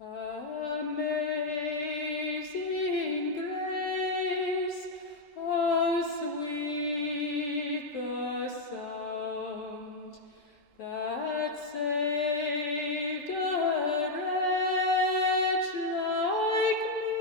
Amazing grace, how sweet the sound that saved a wretch like me.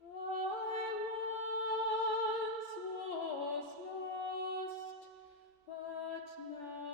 I once was lost, but now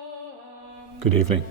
am Good evening.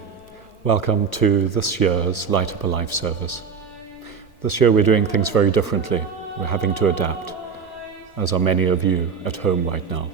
Welcome to this year's Light Up a Life service. This year we're doing things very differently. We're having to adapt, as are many of you at home right now.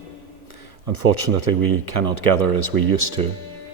Unfortunately, we cannot gather as we used to,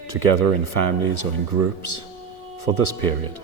together in families or in groups, for this period.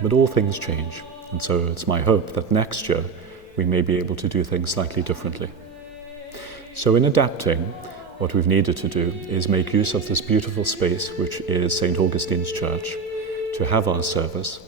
But all things change, and so it's my hope that next year we may be able to do things slightly differently. So in adapting, what we've needed to do is make use of this beautiful space, which is St. Augustine's Church, to have our service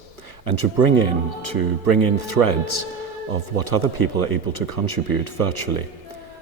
and to bring in threads of what other people are able to contribute virtually,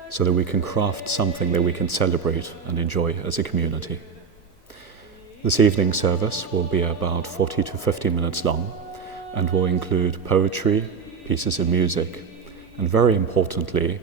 so that we can craft something that we can celebrate and enjoy as a community. This evening service will be about 40 to 50 minutes long and will include poetry, pieces of music, and very importantly,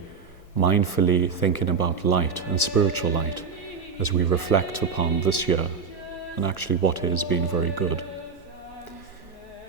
mindfully thinking about light and spiritual light as we reflect upon this year and actually what has been very good.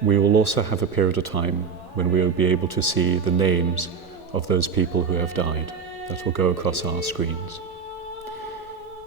We will also have a period of time when we will be able to see the names of those people who have died that will go across our screens.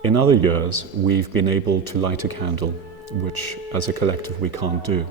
In other years, we've been able to light a candle, which as a collective we can't do.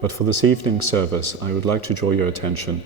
But for this evening's service, I would like to draw your attention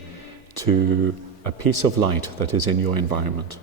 to a piece of light that is in your environment.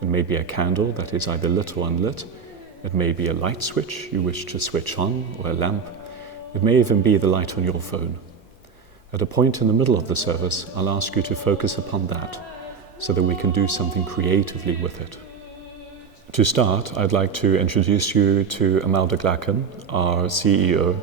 It may be a candle that is either lit or unlit. It may be a light switch you wish to switch on, or a lamp. It may even be the light on your phone. At a point in the middle of the service, I'll ask you to focus upon that so that we can do something creatively with it. To start, I'd like to introduce you to Amalda Glacken, our CEO,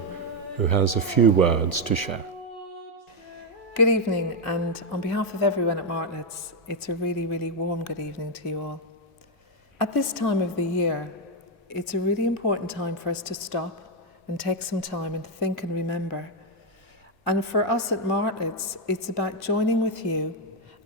who has a few words to share. Good evening, and on behalf of everyone at Martlets, it's a really, really warm good evening to you all. At this time of the year, it's a really important time for us to stop and take some time and think and remember. And for us at Martlets, it's about joining with you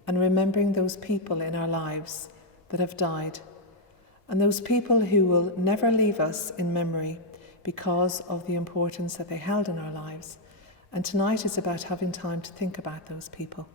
and remembering those people in our lives that have died, and those people who will never leave us in memory because of the importance that they held in our lives. And tonight is about having time to think about those people.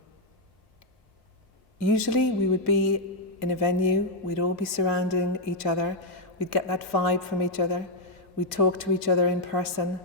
Usually we would be in a venue, we'd all be surrounding each other, we'd get that vibe from each other, we'd talk to each other in person,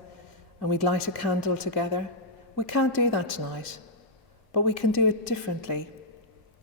and we'd light a candle together. We can't do that tonight, but we can do it differently,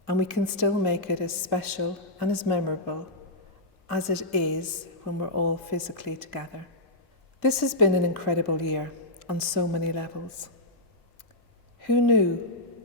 and we can still make it as special and as memorable as it is when we're all physically together. This has been an incredible year on so many levels. Who knew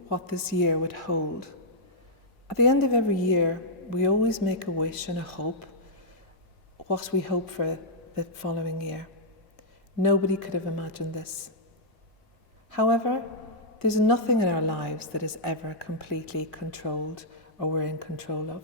what this year would hold? At the end of every year, we always make a wish and a hope, what we hope for the following year. Nobody could have imagined this. However, there's nothing in our lives that is ever completely controlled or we're in control of.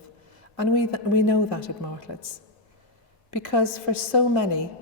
And we know that at Martlets. Because for so many,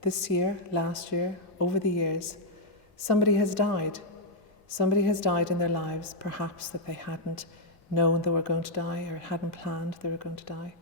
this year, last year, over the years, somebody has died. Somebody has died in their lives, perhaps that they hadn't known they were going to die or hadn't planned they were going to die.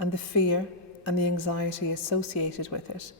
And the fear and the anxiety associated with it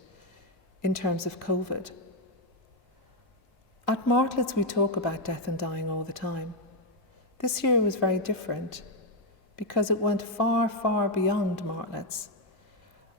in terms of COVID. At Martlets, we talk about death and dying all the time. This year was very different because it went far, far beyond Martlets.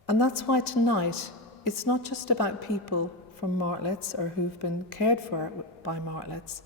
And that's why tonight, it's not just about people from Martlets or who've been cared for by Martlets.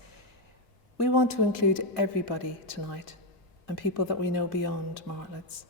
We want to include everybody tonight and people that we know beyond Martlets.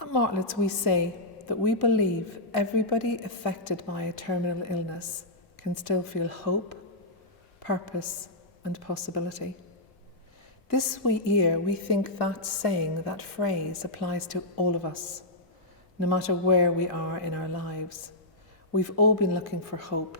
At Martlets, we say that we believe everybody affected by a terminal illness can still feel hope, purpose, and possibility. This year, we think that saying, that phrase, applies to all of us. No matter where we are in our lives, we've all been looking for hope,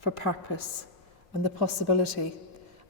for purpose, and the possibility,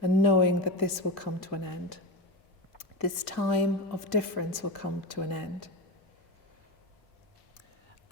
and knowing that this will come to an end. This time of difference will come to an end.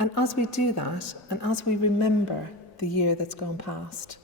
And as we do that, and as we remember the year that's gone past,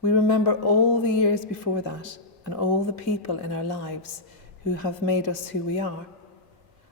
we remember all the years before that and all the people in our lives who have made us who we are.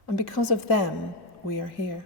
And because of them, we are here.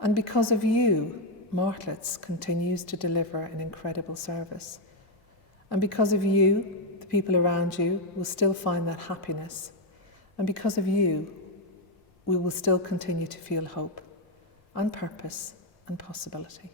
And because of you, Martlets continues to deliver an incredible service. And because of you, the people around you will still find that happiness. And because of you, we will still continue to feel hope and purpose and possibility.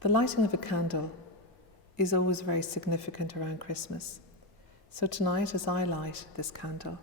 The lighting of a candle is always very significant around Christmas. So tonight, as I light this candle,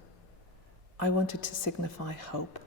I want it to signify hope.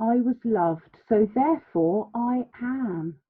I was loved, so therefore I am.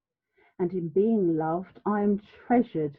And in being loved, I am treasured.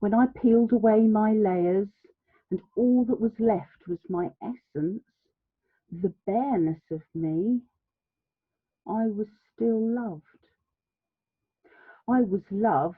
When I peeled away my layers, and all that was left was my essence, the bareness of me, I was still loved. I was loved,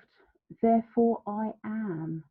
therefore I am.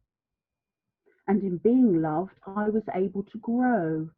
And in being loved, I was able to grow.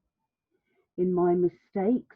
In my mistakes,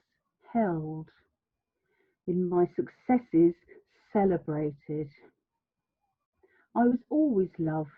held. In my successes, celebrated. I was always loved.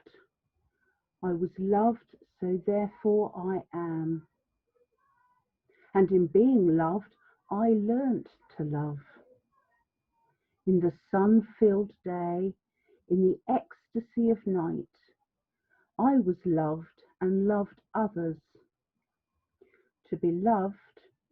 I was loved, so therefore I am. And in being loved, I learnt to love. In the sun-filled day, in the ecstasy of night, I was loved and loved others. To be loved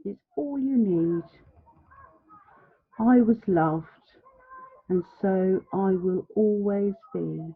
is all you need. I was loved, and so I will always be.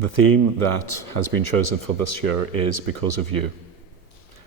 The theme that has been chosen for this year is because of you.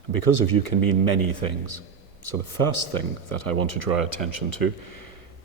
And because of you can mean many things. So the first thing that I want to draw attention to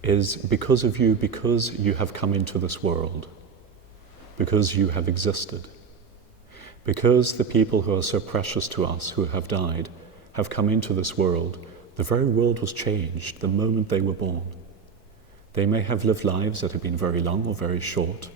is because of you, because you have come into this world, because you have existed, because the people who are so precious to us, who have died, have come into this world The very world was changed the moment they were born. They may have lived lives that have been very long or very short.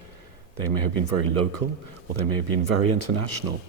They may have been very local, or they may have been very international.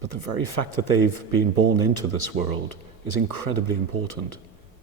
But the very fact that they've been born into this world is incredibly important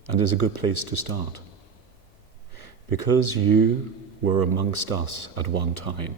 and is a good place to start. Because you were amongst us at one time,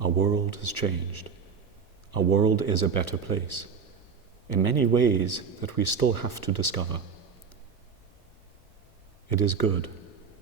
our world has changed. Our world is a better place, in many ways that we still have to discover. It is good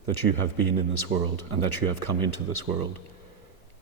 that you have been in this world and that you have come into this world.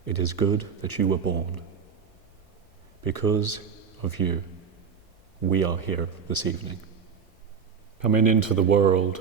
It is good that you were born. Because of you, we are here this evening. Coming into the world,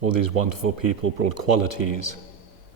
all these wonderful people brought qualities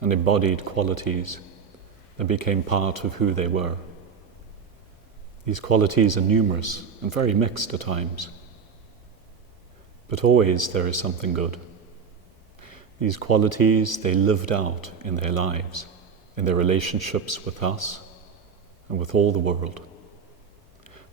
and embodied qualities that became part of who they were. These qualities are numerous and very mixed at times, but always there is something good. These qualities they lived out in their lives, in their relationships with us and with all the world.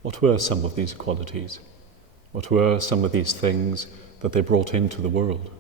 What were some of these qualities? What were some of these things that they brought into the world?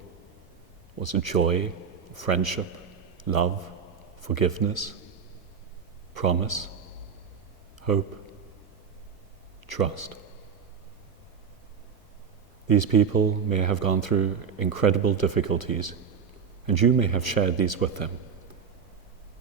Was it joy, friendship, love, forgiveness, promise, hope, trust? These people may have gone through incredible difficulties, and you may have shared these with them.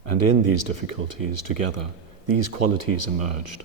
And in these difficulties together, these qualities emerged.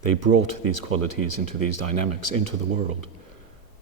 They brought these qualities into these dynamics, into the world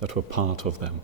that were part of them.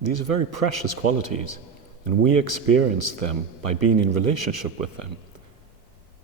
These are very precious qualities, and we experience them by being in relationship with them,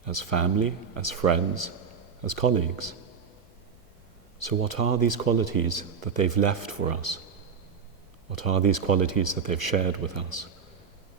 as family, as friends, as colleagues. So what are these qualities that they've left for us? What are these qualities that they've shared with us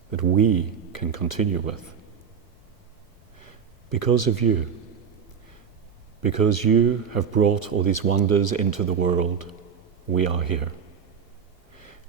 that we can continue with? Because of you, because you have brought all these wonders into the world, we are here.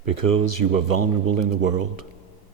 Because you were vulnerable in the world,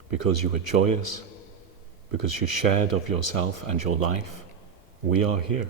because you were joyous, because you shared of yourself and your life, we are here.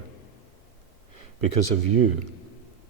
Because of you,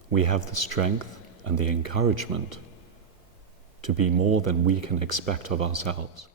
we have the strength and the encouragement to be more than we can expect of ourselves.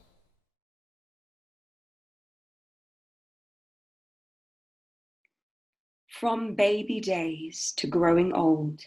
From baby days to growing old,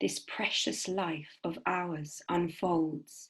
this precious life of ours unfolds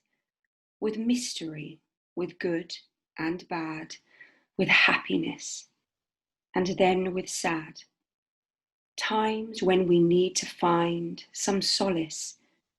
with mystery, with good and bad, with happiness, and then with sad. Times when we need to find some solace,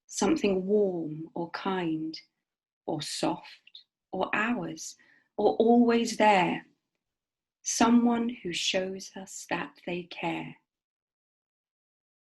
something warm or kind, or soft, or ours, or always there. Someone who shows us that they care.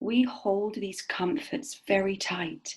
We hold these comforts very tight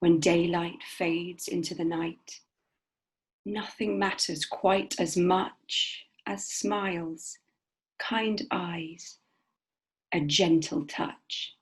when daylight fades into the night. Nothing matters quite as much as smiles, kind eyes, a gentle touch,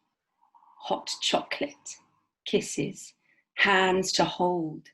hot chocolate, kisses, hands to hold,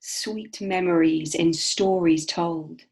sweet memories in stories told,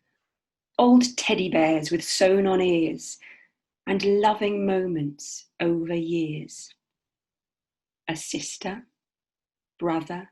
old teddy bears with sewn on ears, and loving moments over years. A sister, brother,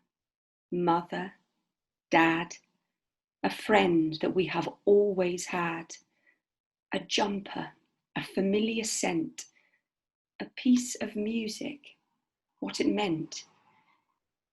mother, dad, a friend that we have always had, a jumper, a familiar scent, a piece of music, what it meant.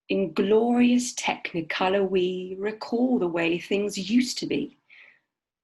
In glorious technicolor we recall the way things used to be,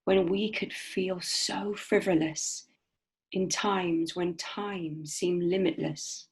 when we could feel so frivolous, in times when time seemed limitless.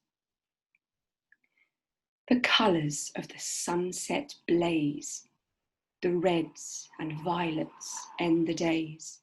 The colours of the sunset blaze, the reds and violets end the days,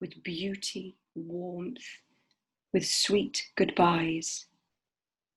with beauty, warmth, with sweet goodbyes,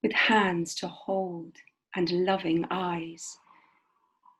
with hands to hold and loving eyes,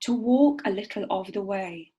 to walk a little of the way,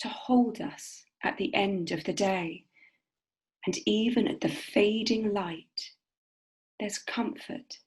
to hold us at the end of the day, and even at the fading light, there's comfort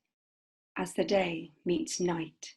as the day meets night.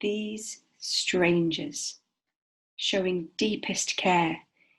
These strangers, showing deepest care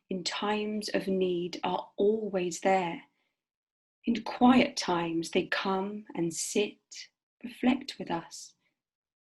in times of need, are always there. In quiet times they come and sit, reflect with us,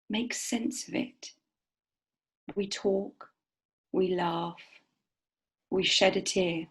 make sense of it. We talk, we laugh, we shed a tear.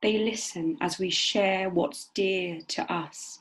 They listen as we share what's dear to us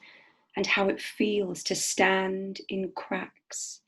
and how it feels to stand in cracks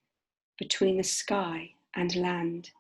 between the sky and land.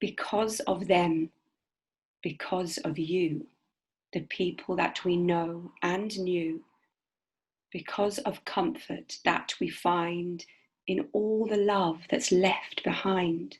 Because of them, because of you, the people that we know and knew, because of comfort that we find in all the love that's left behind.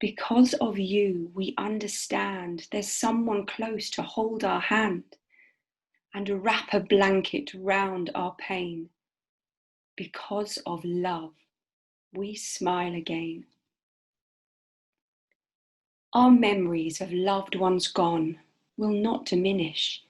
Because of you, we understand there's someone close to hold our hand and wrap a blanket round our pain. Because of love, we smile again. Our memories of loved ones gone will not diminish.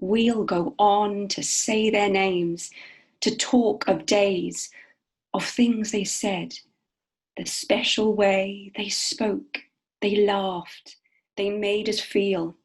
We'll go on to say their names, to talk of days, of things they said, the special way they spoke, they laughed, they made us feel,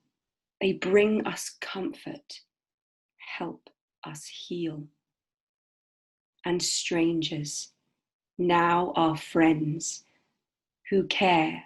they bring us comfort, help us heal. And strangers, now our friends, who care,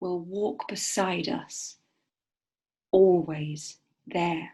will walk beside us, always there.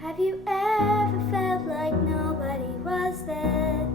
Have you ever felt like nobody was there?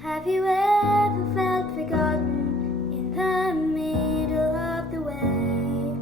Have you ever felt forgotten in the middle of the way?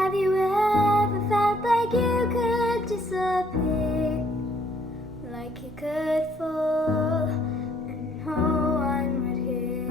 Have you ever felt like you could disappear? Like you could fall and no one would hear?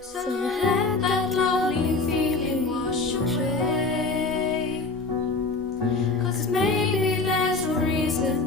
So let that lonely feeling wash away, 'cause maybe there's a reason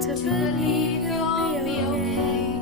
to believe you'll be okay.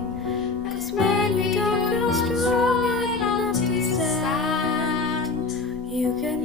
'Cause when you don't feel strong enough to stand, you can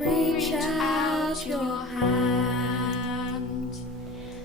reach out your hand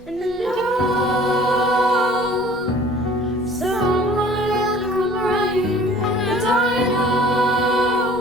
and know someone will come running, and I know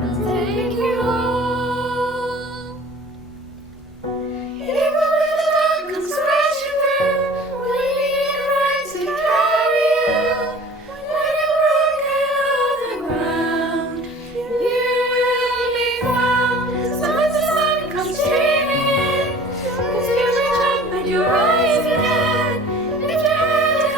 they'll take you home. Even when the dark comes crashing through,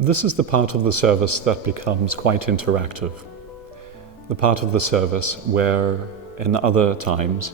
This is the part of the service that becomes quite interactive. The part of the service where, in other times,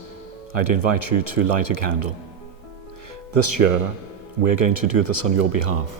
I'd invite you to light a candle. This year, we're going to do this on your behalf.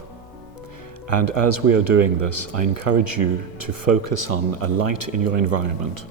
And as we are doing this, I encourage you to focus on a light in your environment.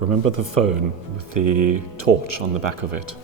Remember the phone with the torch on the back of it.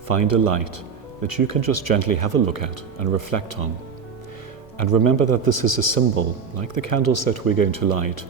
Find a light that you can just gently have a look at and reflect on. And remember that this is a symbol, like the candles that we're going to light,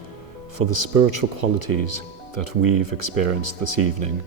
for the spiritual qualities that we've experienced this evening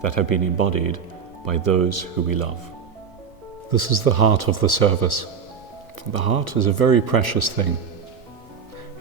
that have been embodied by those who we love. This is the heart of the service. The heart is a very precious thing.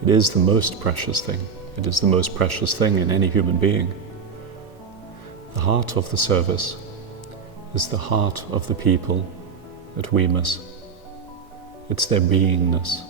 It is the most precious thing. It is the most precious thing in any human being. The heart of the service is the heart of the people that we miss. It's their beingness.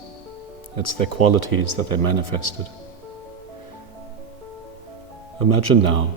It's their qualities that they manifested. Imagine now,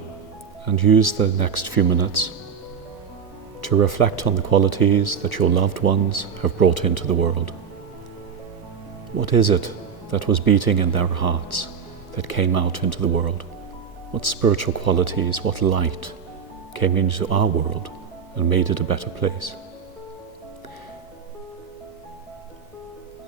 and use the next few minutes to reflect on the qualities that your loved ones have brought into the world. What is it that was beating in their hearts that came out into the world? What spiritual qualities, what light came into our world and made it a better place?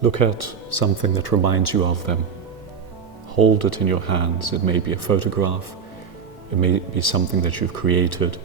Look at something that reminds you of them. Hold it in your hands. It may be a photograph, it may be something that you've created,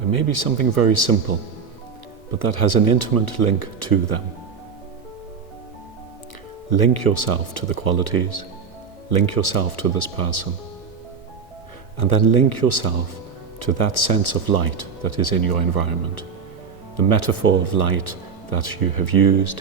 it may be something very simple, but that has an intimate link to them. Link yourself to the qualities, link yourself to this person, and then link yourself to that sense of light that is in your environment. The metaphor of light that you have used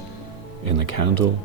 in a candle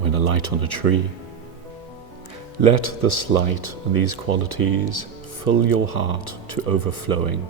or in a light on a tree. Let this light and these qualities fill your heart to overflowing.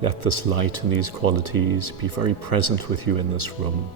Let this light and these qualities be very present with you in this room,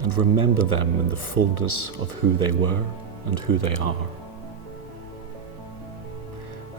and remember them in the fullness of who they were and who they are.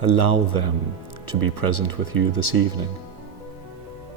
Allow them to be present with you this evening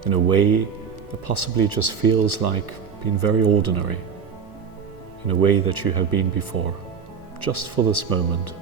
in a way that possibly just feels like being very ordinary, in a way that you have been before, just for this moment.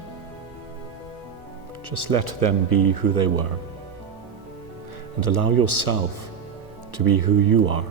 Just let them be who they were, and allow yourself to be who you are.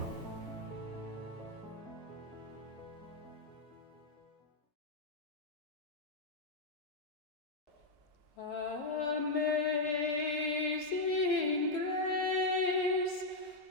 Amazing grace,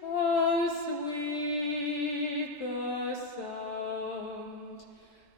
how sweet the sound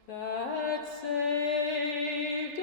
that saved a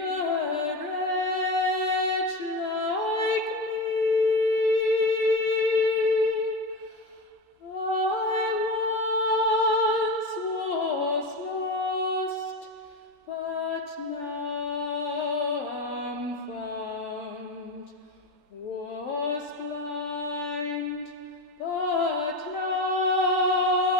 wretch like me. I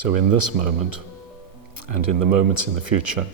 So in this moment, and in the moments in the future,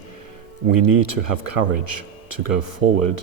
we need to have courage to go forward,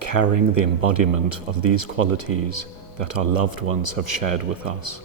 carrying the embodiment of these qualities that our loved ones have shared with us.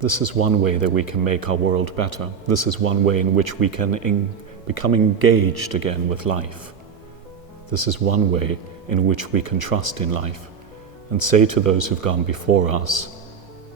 This is one way that we can make our world better. This is one way in which we can become engaged again with life. This is one way in which we can trust in life and say to those who've gone before us,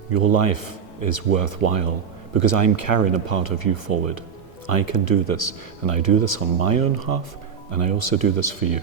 your life is worthwhile because I'm carrying a part of you forward. I can do this, and I do this on my own half, and I also do this for you.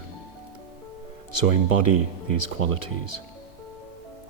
So embody these qualities.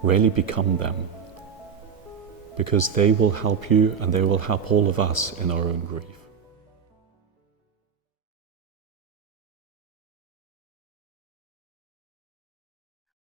Really become them, because they will help you and they will help all of us in our own grief.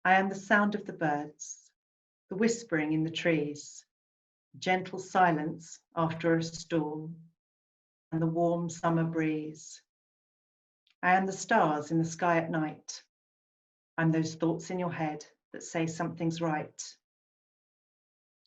I am the sound of the birds, the whispering in the trees, gentle silence after a storm, and the warm summer breeze. I am the stars in the sky at night. I'm those thoughts in your head that say something's right.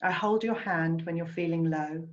I hold your hand when you're feeling low,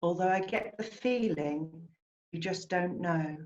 although I get the feeling you just don't know.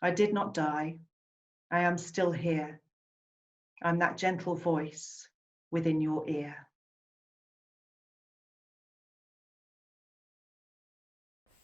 I did not die. I am still here. I'm that gentle voice within your ear.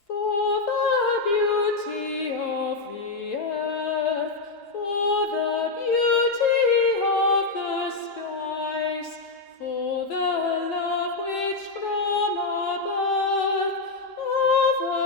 For the beauty of the earth, for the beauty of the skies, for the love which from above, over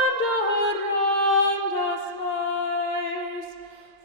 and around us lies,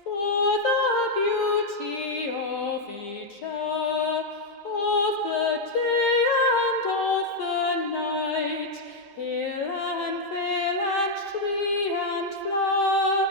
for the beauty of each hour, of the day and of the night, hill and vale and tree and flower,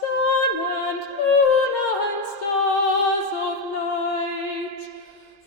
sun and moon and stars of night,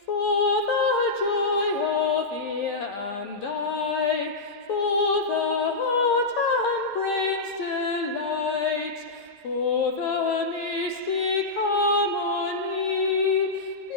for the joy of ear and eye, for the heart and brain's delight, for the mystic harmony,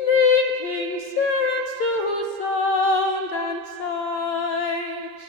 linking sense to sound and sight,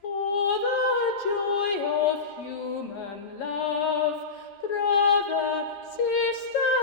for the joy of human love, brother, sister,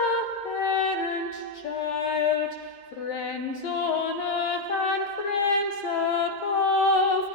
parent, child, friends on earth and friends above,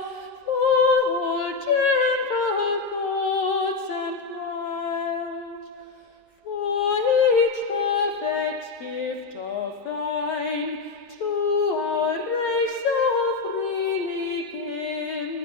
for all gentle thoughts and mild, for each perfect gift of thine, to our race so freely given,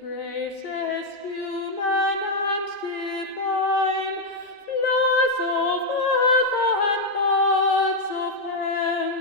graces human and divine, flowers of earth and buds of heaven,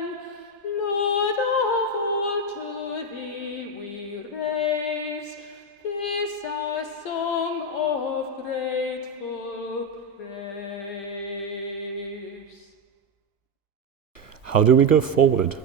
Lord of all, to thee we raise this our song of grateful praise. How do we go forward?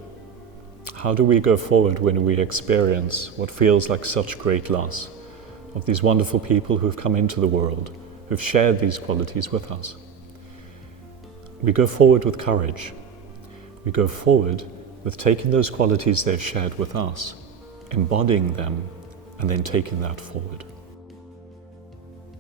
How do we go forward when we experience what feels like such great loss of these wonderful people who've come into the world, who've shared these qualities with us? We go forward with courage. We go forward with taking those qualities they've shared with us, embodying them, and then taking that forward.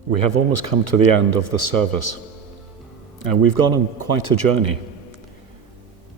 We have almost come to the end of the service, and we've gone on quite a journey.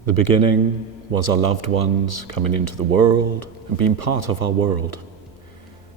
The beginning was our loved ones coming into the world and being part of our world.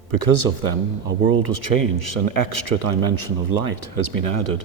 Because of them, our world was changed. An extra dimension of light has been added.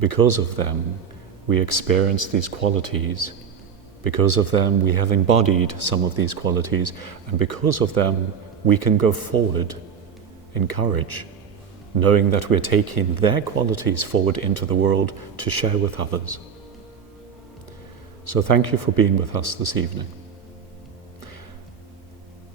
Because of them, we experienced these qualities. Because of them, we have embodied some of these qualities. And because of them, we can go forward in courage, knowing that we're taking their qualities forward into the world to share with others. So thank you for being with us this evening.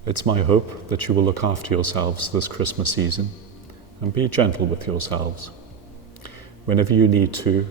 It's my hope that you will look after yourselves this Christmas season and be gentle with yourselves. Whenever you need to,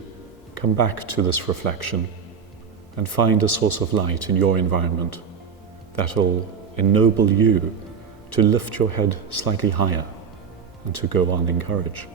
come back to this reflection and find a source of light in your environment that will ennoble you to lift your head slightly higher and to go on in courage.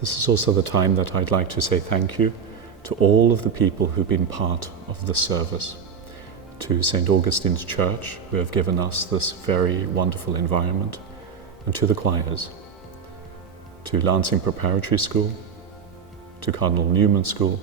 This is also the time that I'd like to say thank you to all of the people who've been part of this service. to St. Augustine's Church, who have given us this very wonderful environment, and to the choirs, to Lancing Preparatory School, to Cardinal Newman School,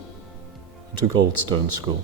and to Goldstone School,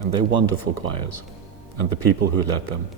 and they're wonderful choirs, and the people who led them.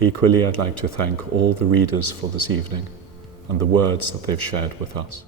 Equally, I'd like to thank all the readers for this evening and the words that they've shared with us.